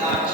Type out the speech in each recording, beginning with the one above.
fidelidade.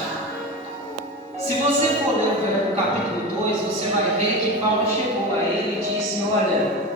Se você for ler o capítulo 2, você vai ver que Paulo chegou a ele e disse: olha,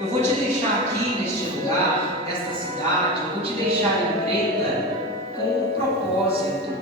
eu vou te deixar aqui neste lugar, nesta cidade, eu vou te deixar em Creta com um propósito.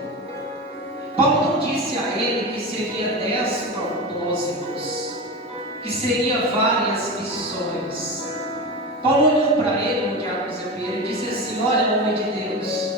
Paulo não disse a ele que seria 10 propósitos, que seria várias missões. Paulo olhou para ele no diálogo e disse assim: olha, homem de Deus,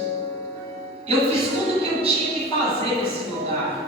eu fiz tudo o que eu tinha que fazer nesse lugar.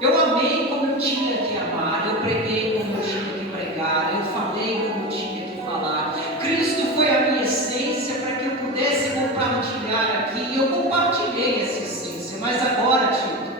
Eu amei como eu tinha que amar, eu preguei como eu tinha que pregar, eu falei como eu tinha que falar. Cristo foi a minha essência para que eu pudesse compartilhar aqui, e eu compartilhei essa essência. Mas agora, Tito,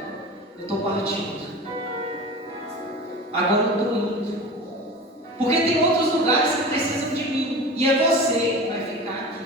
eu estou partindo. Agora eu estou indo. Porque tem outros lugares que precisam de mim, e é você que vai ficar aqui.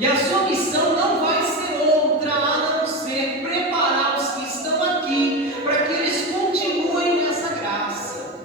E a sua missão não vai ser outra a não ser preparar os que estão aqui para que eles continuem nessa graça,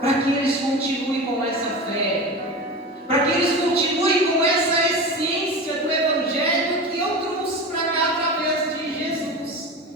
para que eles continuem com essa fé, para que eles continuem com essa essência do Evangelho que eu trouxe para cá através de Jesus.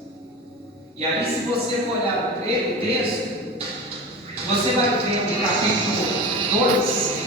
E aí, se você for olhar o texto, você vai ver no capítulo 2,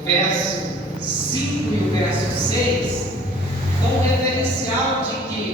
o verso 5 e o verso 6, com o referencial de que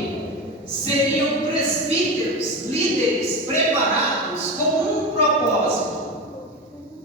seriam presbíteros, líderes preparados com um propósito.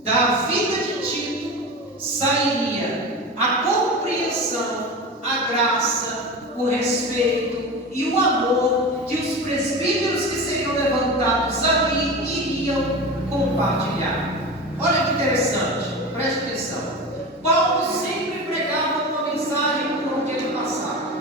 Da vida de Tito sairia a compreensão, a graça, o respeito e o amor que os presbíteros que seriam levantados ali iriam compartilhar. Olha que interessante, preste atenção. Paulo sempre pregava uma mensagem por onde ele passava,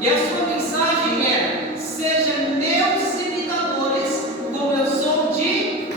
e a sua mensagem era: sejam meus imitadores, como eu sou de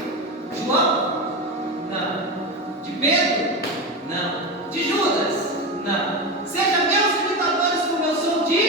João? Não. De Pedro? Não. De Judas? Não. Sejam meus imitadores, como eu sou de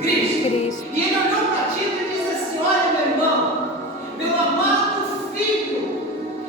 Cristo. E ele olhou para Tito e disse assim: olha, meu irmão, meu amado filho,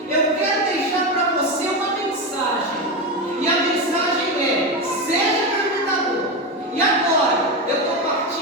eu quero deixar para você uma mensagem. E a mensagem é: seja meu imitador. E agora, eu estou partindo.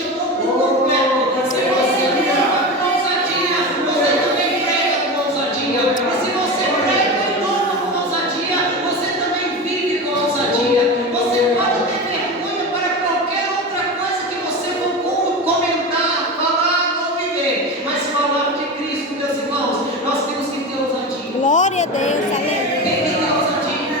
Glória a Deus, aleluia. Tem que ter ousadia.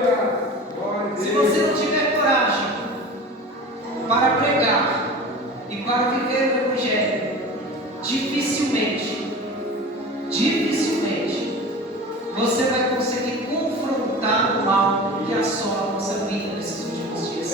Verdade. Se você não tiver coragem para pregar e para viver o Evangelho, dificilmente você vai conseguir confrontar o mal que assola a nossa vida nesses últimos dias.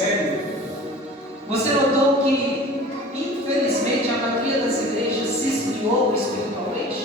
Você notou que, infelizmente, a maioria das igrejas se esfriou espiritualmente?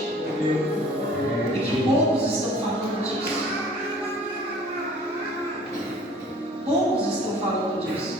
E que poucos estão falando disso. Poucos estão falando disso.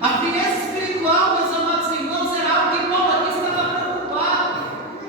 A frieza espiritual, meus amados irmãos, era algo que Paulo aqui estava preocupado.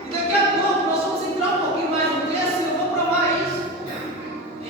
E daqui a pouco nós vamos entrar um pouquinho mais no texto e eu vou provar isso.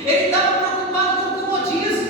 Ele estava preocupado com o comodismo.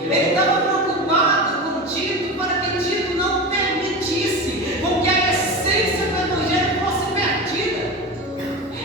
Ele estava preocupado com Tito para que Tito não permitisse com que a essência do Evangelho fosse perdida.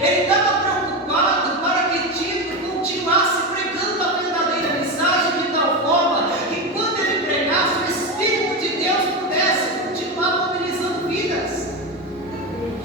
Ele estava preocupado para que Tito continuasse pregando a verdadeira mensagem de tal forma que quando ele pregasse, o Espírito de Deus pudesse continuar mobilizando vidas.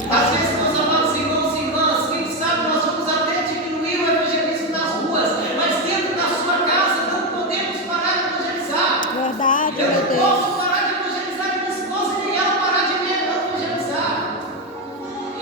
Às vezes, meus amados irmãos e irmãs, quem sabe nós vamos até diminuir o evangelismo nas ruas, mas dentro da sua casa não podemos parar de evangelizar. Verdade, Eu meu não Deus. posso parar de evangelizar minha esposa e nem ela parar de me evangelizar.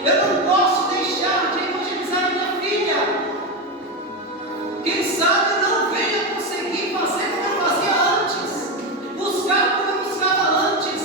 Eu não posso deixar de evangelizar minha filha. Quem sabe eu não venha conseguir fazer como eu fazia antes, buscar como eu buscava antes,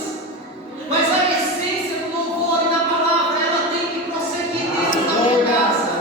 mas a essência do louvor e da palavra, ela tem que prosseguir dentro da minha casa.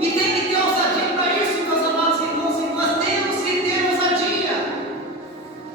E tem que ter ousadia para isso, meus amados irmãos e irmãs. Temos que ter ousadia.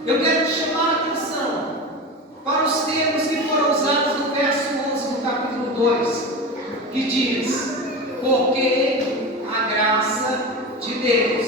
Eu quero te chamar a atenção para os termos que foram usados no verso 11 do capítulo 2, que diz: porque a graça de Deus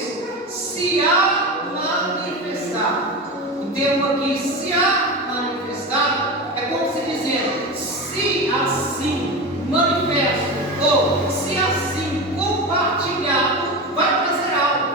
se há manifestado. O termo aqui, se há manifestado, é como se dizendo, se assim manifesto, ou se assim compartilhado, vai trazer algo.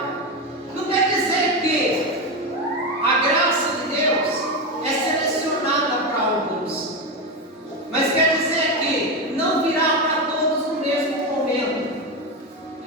Não quer dizer que a graça de Deus é selecionada para alguns, mas quer dizer que não virá para todos no mesmo momento.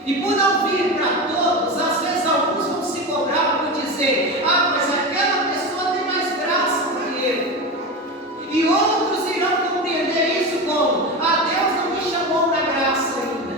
E por não vir para todos, às vezes alguns vão se cobrar por dizer: ah, mas aquela pessoa tem mais graça do que eu. E outros irão compreender isso como: ah, Deus não me chamou para graça ainda.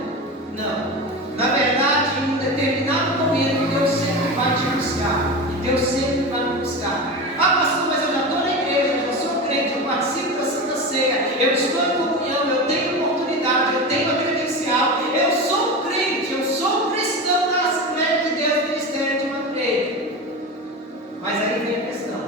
Não. Na verdade, em um determinado momento, Deus sempre vai te buscar. Deus sempre vai me buscar. Ah, pastor, mas eu já estou na igreja, eu já sou crente, eu participo da Santa Ceia, eu estou em comunhão, eu tenho oportunidade, eu tenho a credencial, eu sou crente, eu sou cristão da Assembleia de Deus, Ministério de Madureira. Mas aí vem a questão,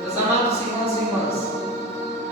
meus amados irmãos e irmãs,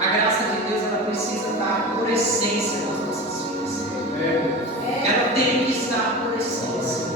a graça de Deus, ela precisa estar por essência nas nossas vidas. Ela tem que estar por essência.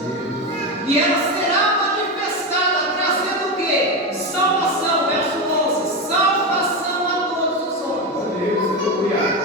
E ela será manifestada trazendo o quê? Salvação, verso 11. Salvação a todos os homens.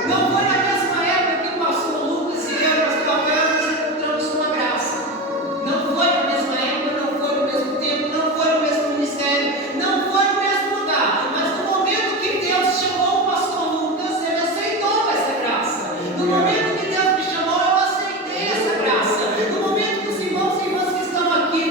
Não foi na mesma época que o pastor Lucas e eu, pastor Abel, nos encontramos com a graça. Não foi na mesma época, não foi no mesmo tempo, não foi no mesmo ministério, não foi no mesmo lugar. Mas no momento que Deus chamou o pastor Lucas, ele aceitou essa graça. No momento que Deus me chamou, eu aceitei essa graça. No momento que os irmãos e irmãs que estão aqui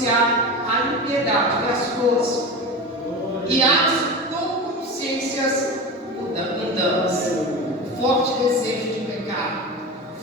anunciar a impiedade das coisas e as consciências mundanas. Forte desejo de pecar,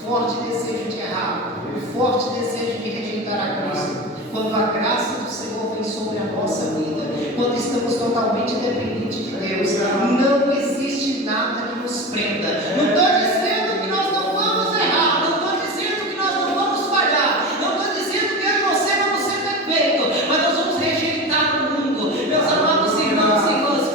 forte desejo de errar, forte desejo de rejeitar a Cristo. Quando a graça do Senhor vem sobre a nossa vida, quando estamos totalmente dependentes de Deus, não existe nada que nos prenda. Não estou dizendo que nós não vamos errar, não estou dizendo que nós não vamos falhar, não estou dizendo que eu e você vamos ser perfeitos, mas nós vamos rejeitar o mundo. Meus amados irmãos e irmãs,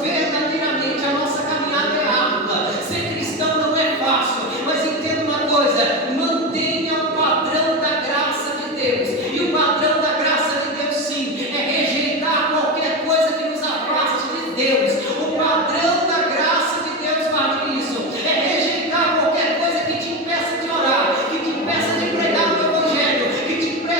verdadeiramente a nossa caminhada é árdua. Ser cristão não é fácil, mas entenda uma coisa: mantenha o padrão da graça de Deus. E o padrão da graça de Deus, sim, é rejeitar qualquer coisa que nos afaste de Deus. O padrão da graça de Deus, guarde isso, é rejeitar qualquer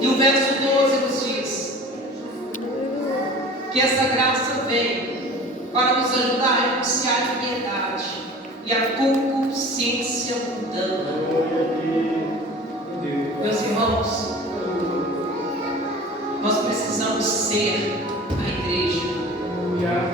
E o verso 12 nos diz que essa graça vem para nos ajudar a renunciar a impiedade e a concupiscência mundana. Meus irmãos, nós precisamos ser a igreja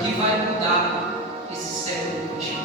que vai mudar esse século XXI.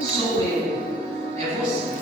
Sou eu, é você.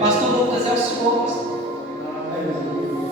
Pastor Lucas, é o senhor, pastor.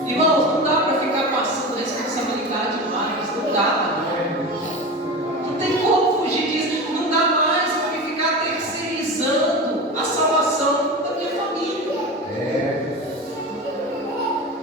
Irmãos, não dá para ficar passando responsabilidade mais, não dá. Não tem como fugir disso, não dá mais para ficar terceirizando a salvação da minha família.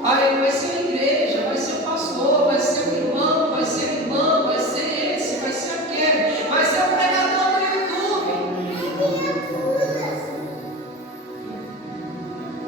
Aí vai ser a igreja, vai ser o pastor, vai ser o irmão, vai ser a irmã, vai ser esse, vai ser aquele, vai ser o pregador do YouTube.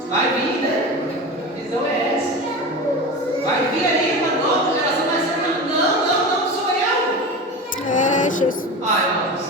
Vai vir, né? A visão é essa. Vai vir aí uma nova geração, vai ser não, sou eu. Jesus. Irmãos,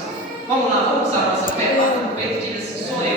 vamos lá, vamos usar a nossa fé, bata no peito e diga assim: sou eu.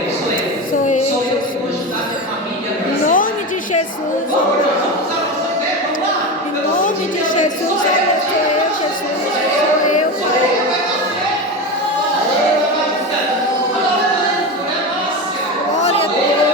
Sou eu que vou ajudar minha família. Em nome de Jesus. Vamos usar a nossa fé, vamos lá. Em nome de Jesus, sou eu, Jesus. Sou eu, Pai. Glória a Deus.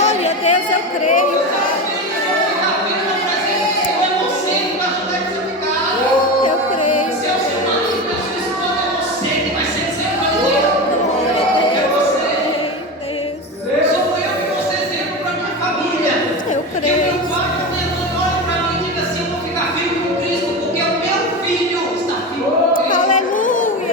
Glória a Deus, eu creio, Pai.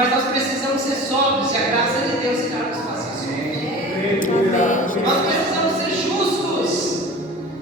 Mas nós precisamos ser sóbrios e a graça de Deus irá nos fazer sóbrios. Nós precisamos ser justos.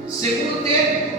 Segundo Pedro,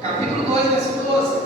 capítulo 2, versículo 12.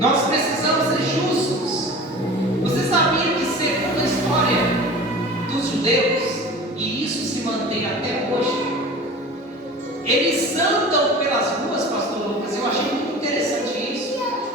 Nós precisamos ser justos. Você sabia que, segundo a história dos judeus, e isso se mantém até hoje, eles andam pelas ruas, pastor Lucas, eu achei muito interessante.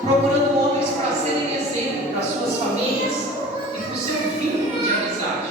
procurando homens para serem exemplo para suas famílias e para o seu vínculo de amizade.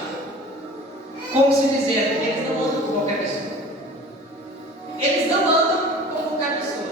Como se dizer, eles não andam com qualquer pessoa. Eles não andam com qualquer pessoa.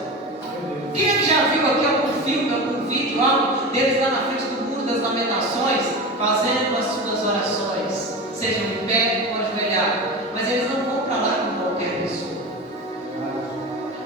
Quem já viu aqui algum filme, algum vídeo, algo deles lá na frente do Muro das Lamentações, fazendo as suas orações, sejam em pé ou ajoelhar, mas eles não vão para lá com qualquer pessoa.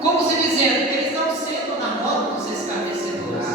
Como se dizendo, eles não sentam na roda dos escarnecedores.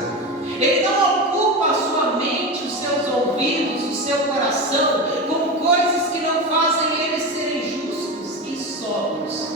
Ele não ocupa a sua mente, os seus ouvidos, o seu coração com coisas que não fazem eles serem justos e sóbrios.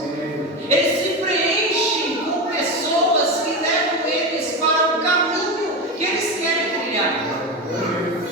Eles se preenchem com pessoas que levam eles para o caminho que eles querem trilhar.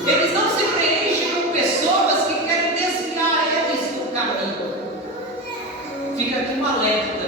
Eles não se preenchem com pessoas que querem desviar eles do caminho. Fica aqui um alerta,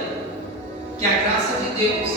que a graça de Deus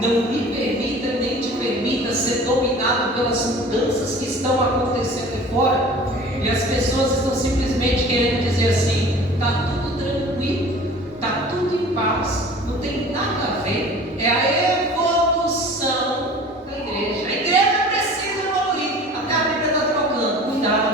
não me permita nem te permita ser dominado pelas mudanças que estão acontecendo aí fora, e as pessoas estão simplesmente querendo dizer assim: está tudo tranquilo, está tudo em paz, não tem nada a ver. É a evolução da igreja. A igreja precisa evoluir. Até a Bíblia está trocando. Cuidado,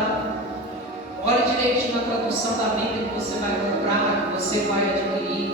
olhe direitinho na tradução da Bíblia que você vai comprar, que você vai adquirir.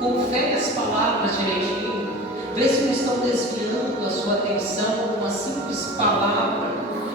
Confere as palavras direitinho. Vê se não estão desviando a sua atenção com uma simples palavra.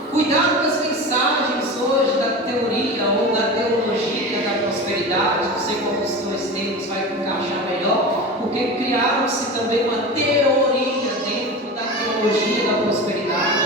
Cuidado com as mensagens hoje da teoria ou da teologia da prosperidade. Não sei qual dos dois termos vai encaixar melhor, porque criaram-se também uma teoria dentro da teologia da prosperidade,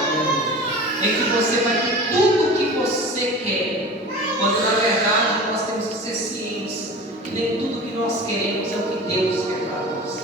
em que você vai ter tudo o que você quer, quando na verdade nós temos que ser cientes que nem tudo que nós queremos é o que Deus quer para nós.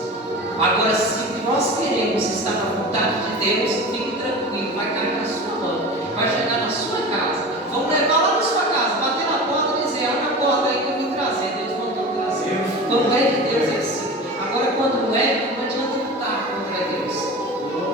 Agora, se o que nós queremos está na vontade de Deus, fique tranquilo, vai cair na sua mão, vai chegar na sua casa, vão levar lá na sua casa, bater na porta e dizer: abre a porta aí que eu vim trazer. Deus mandou trazer. Quando é de Deus é assim. Agora, quando não é, não adianta lutar contra Deus,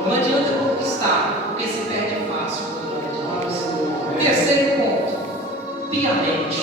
não adianta conquistar, porque se perde fácil. Terceiro ponto: piamente.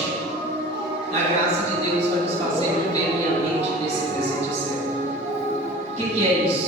A graça de Deus vai nos fazer viver piamente nesse presente século. O que é isso?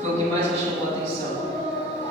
Foi o que mais me chamou a atenção.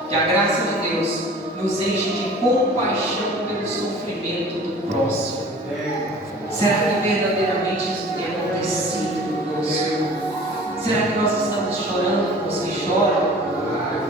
Que a graça de Deus nos enche de compaixão pelo sofrimento do próximo. Será que verdadeiramente isso tem acontecido conosco? Será que nós estamos chorando com os que choram?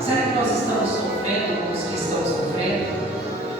Será que nós estamos sofrendo com os que estão sofrendo?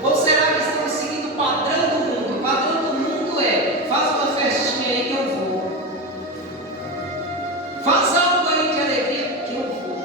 Ou será que estamos seguindo o padrão do mundo? O padrão do mundo é: faz uma festinha aí que eu vou. Faz algo aí de alegria que eu vou.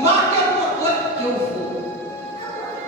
Marque alguma coisa que eu vou.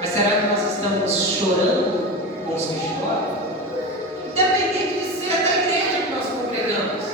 Mas será que nós estamos chorando com os que choram? Independente de ser da igreja que nós congregamos,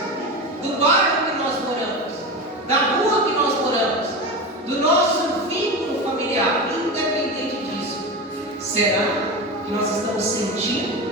do bairro que nós moramos, da rua que nós moramos, do nosso vínculo familiar, independente disso, será que nós estamos sentindo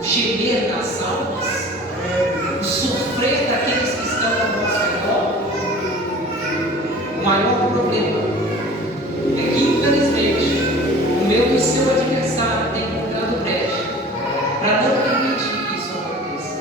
o gemer das almas, o sofrer daqueles que estão ao nosso redor? O maior problema é que, infelizmente, o meu e o seu adversário tem encontrado brecha para não permitir que isso aconteça.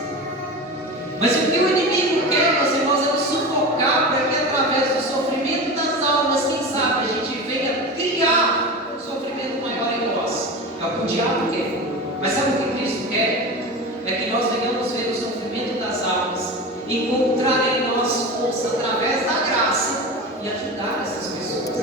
Mas o que o inimigo quer, meus irmãos, é nos sufocar para que, através do sofrimento das almas, quem sabe a gente venha criar um sofrimento maior em nós. É o que o diabo quer. Mas sabe o que Cristo quer? É que nós venhamos ver o sofrimento das almas, encontrar em nós força através da graça e ajudar essas pessoas.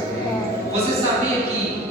Você sabia que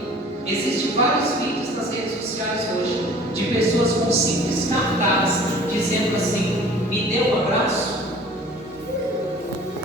existem vários vídeos nas redes sociais hoje de pessoas com simples cartazes dizendo assim: me dê um abraço?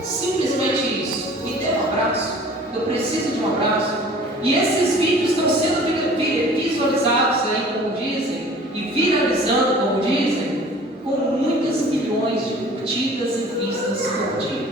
Simplesmente isso, me dê um abraço, eu preciso de um abraço. E esses vídeos estão sendo visualizados aí, como dizem, e viralizando, como dizem, com muitas milhões de curtidas e vistas por dia.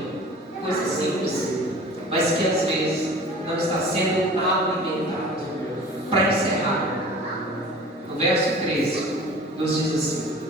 Coisa simples, mas que às vezes não está sendo alimentado. Para encerrar, no verso 13, nos diz assim: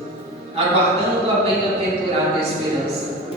aguardando a bem-aventurada esperança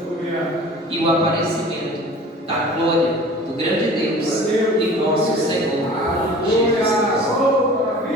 e o aparecimento da glória do grande Deus e nosso Senhor Jesus Cristo.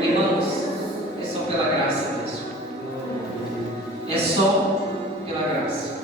Irmãos, é só pela graça mesmo. É só pela graça.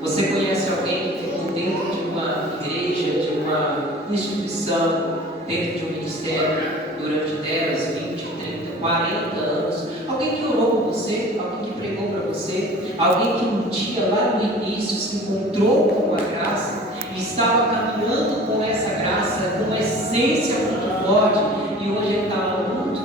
Você conhece alguém que ficou dentro de uma igreja, de uma instituição, dentro de um ministério, durante 10, 20, 30, 40 anos. Alguém que orou por você, alguém que pregou para você, alguém que um dia lá no início se encontrou com a graça e estava caminhando com essa graça, com uma essência muito forte, e hoje ele está lá no mundo.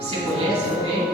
Você conhece alguém?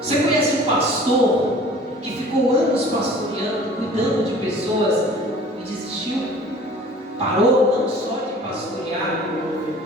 Você conhece um pastor que ficou anos pastoreando, cuidando de pessoas e desistiu? Parou não só de pastorear,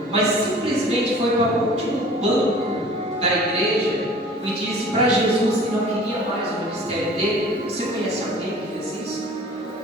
mas simplesmente foi para o último banco da igreja e disse para Jesus que não queria mais o ministério dele. Você conhece alguém que fez isso?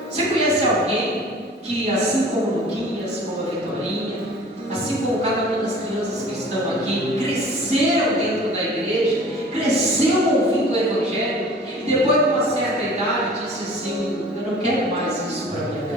Você conhece alguém que, assim como Luquinhas, como a Vitorinha, assim como cada uma das crianças que estão aqui, cresceram dentro da igreja, cresceu ouvindo o Evangelho, e depois de uma certa idade disse assim: eu não quero mais isso para minha vida?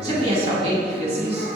Você conhece alguém que fez isso?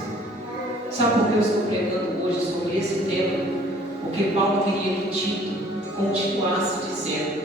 Sabe por que eu estou pregando hoje sobre esse tema? Porque Paulo queria que Tito continuasse dizendo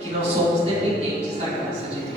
que nós somos dependentes da graça de Deus.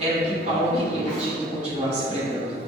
Era o que Paulo queria que Tito continuasse pregando.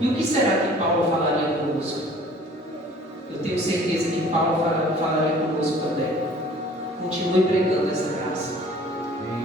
E o que será que Paulo falaria conosco? Eu tenho certeza que Paulo falaria conosco também. Continue pregando essa graça.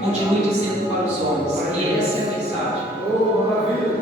Continue dizendo para os homens, e essa é a mensagem,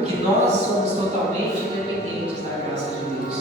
que nós somos totalmente dependentes da graça de Deus.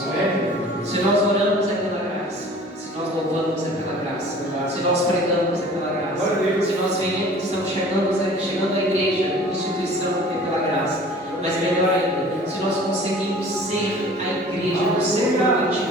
Se nós oramos é pela graça, se nós louvamos é pela graça, se nós pregamos é pela graça, se nós estamos chegando à igreja, instituição, é pela graça. Mas melhor ainda, se nós conseguimos ser a igreja do século XXI,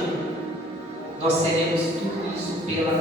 nós seremos tudo isso pela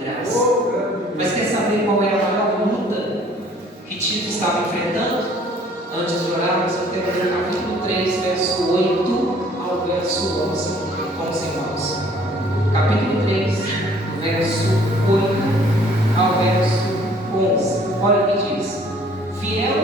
graça. Mas quer saber qual é a maior luta que Tito estava enfrentando? Antes de orarmos, eu quero ler o capítulo 3, verso 8 ao verso 11, com os irmãos. Capítulo 3, verso 8 ao verso 11. Olha o que diz: fiel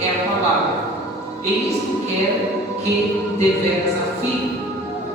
é a palavra, e isto quero que deveras afirme,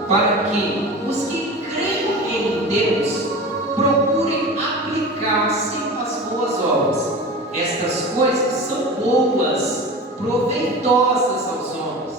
para que os que creem em Deus procurem aplicar-se às boas obras. Estas coisas são boas, proveitosas aos homens,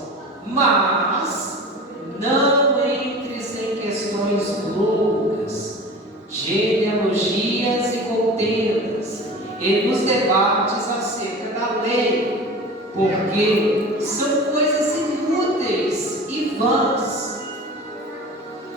mas não entres em questões loucas, genealogias e contendas, e nos debates acerca da lei, porque são coisas inúteis e vãs.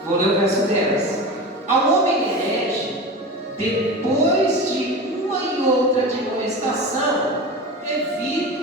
Vou ler o verso 10. Ao homem herege, depois de uma e outra admoestação, evite,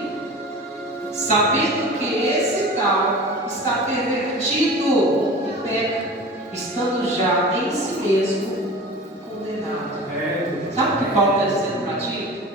sabendo que esse tal está pervertido e peca, estando já em si mesmo condenado. Sabe o que Paulo está dizendo para Tito?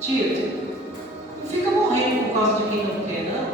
Tito, não fica morrendo por causa de quem não quer, não.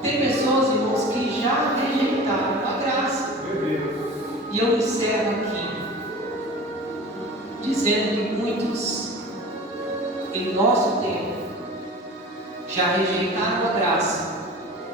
Tem pessoas, irmãos, que já rejeitaram a graça. E eu encerro aqui dizendo que muitos em nosso tempo já rejeitaram a graça,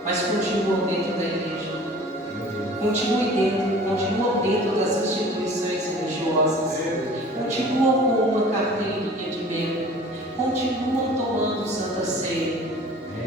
mas continuam dentro da igreja, continuam dentro das instituições religiosas, continuam com uma carteirinha de membro, continuam tomando Santa Ceia,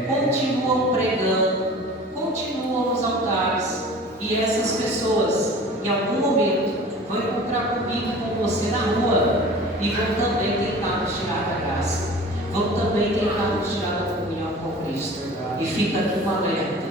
continuam pregando, continuam nos altares, e essas pessoas em algum momento vão encontrar comigo, com você na rua, e vão também tentar nos tirar da graça, vão também tentar nos tirar da comunhão com Cristo. E fica aqui um alerta: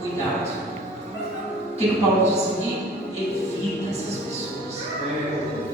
cuidado. O que o Paulo diz aqui? Evita essas pessoas.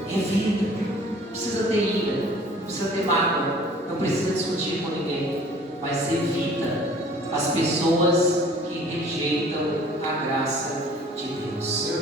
Evita. Não precisa ter ira, não precisa ter mágoa, não precisa discutir com ninguém, mas evita as pessoas que rejeitam a graça de Deus.